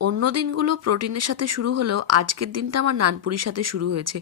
অন্য দিনগুলো প্রোটিনের সাথে শুরু হলেও আজকের দিনটা আমার নানপুরির সাথে শুরু হয়েছে।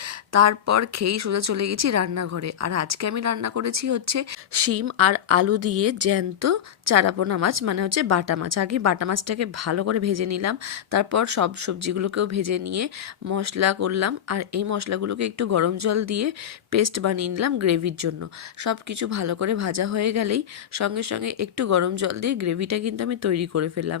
তারপর খেয়েই সোজা চলে গেছি রান্নাঘরে। আর আজকে আমি রান্না করেছি হচ্ছে শিম আর আলু দিয়ে জ্যান্ত চারাপোনা মাছ, মানে হচ্ছে বাটা মাছ। আগে বাটা মাছটাকে ভালো করে ভেজে নিলাম, তারপর সব সবজিগুলোকেও ভেজে নিয়ে মশলা করলাম। আর এই মশলাগুলোকে একটু গরম জল দিয়ে পেস্ট বানিয়ে নিলাম গ্রেভির জন্য। সব কিছু ভালো করে ভাজা হয়ে গেলেই সঙ্গে সঙ্গে একটু গরম জল দিয়ে গ্রেভিটা কিন্তু আমি তৈরি করে ফেললাম।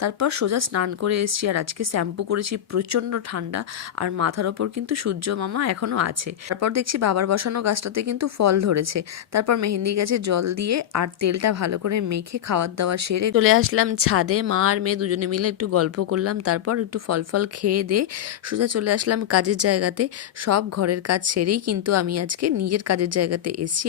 তারপর সোজা স্নান করে এসেছি। আর আজকে শ্যাম্পু করেছি, প্রচণ্ড ঠান্ডা, আর মাথার ওপর কিন্তু সূর্য মামা এখনও আছে। তারপর দেখছি বাবার বসানো গাছটাতে কিন্তু ফল ধরেছে। তারপর মেহেন্দি গাছে জল দিয়ে আর তেলটা ভালো করে মেখে খাওয়ার দাওয়া সেরে চলে আসলাম ছাদে। মা আর মেয়ে দুজনে মিলে একটু গল্প করলাম, তারপর একটু ফল ফল খেয়ে দিয়ে সোজা চলে আসলাম কাজের জায়গাতে। সব ঘরের কাজ সেরেই কিন্তু আমি আজকে নিজের কাজের জায়গাতে এসেছি।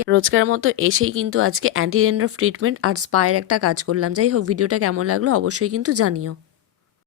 রোজকার মতো এসেই কিন্তু আজকে অ্যান্টি ড্যান্ড্রফ ট্রিটমেন্ট আর স্পায়ের একটা কাজ করলাম। যাই হোক, ভিডিওটা কেমন লাগলো অবশ্যই কিন্তু জানিও।